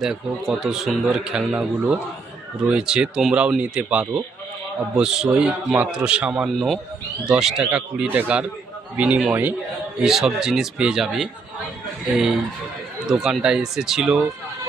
দেখো কত সুন্দর খেলনাগুলো রয়েছে, তোমরাও নিতে পারো অবশ্যই। মাত্র সামান্য 10 টাকা 20 টাকার বিনিময়ে এই সব জিনিস পেয়ে যাবে। এই দোকানটা এসেছিল,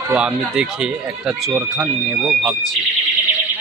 তো আমি দেখে একটা চোরখান নেব ভাবছি।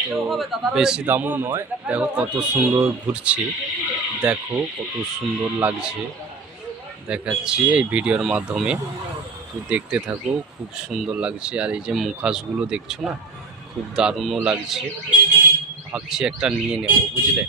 তো বেশি দামও নয়। দেখো কত সুন্দর ঘুরছে, দেখো কত সুন্দর লাগছে, দেখাচ্ছি এই ভিডিওর মাধ্যমে। তো দেখতে থাকো, খুব সুন্দর লাগছে। আর এই যে মুখাশগুলো দেখছো না, খুব দারুণও লাগছে। ভাবছি একটা নিয়ে নেব, বুঝলে।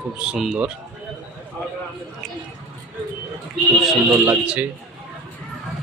খুব সুন্দর, খুব সুন্দর লাগছে।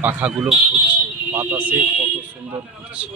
পাখাগুলো ঘুরছে বাতাসে, কত সুন্দর ঘুরছে,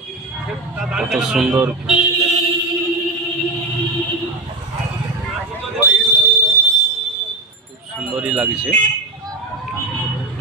কত সুন্দর ঘুরছে। খুব সুন্দরই লাগছে,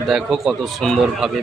দেখো কত সুন্দরভাবে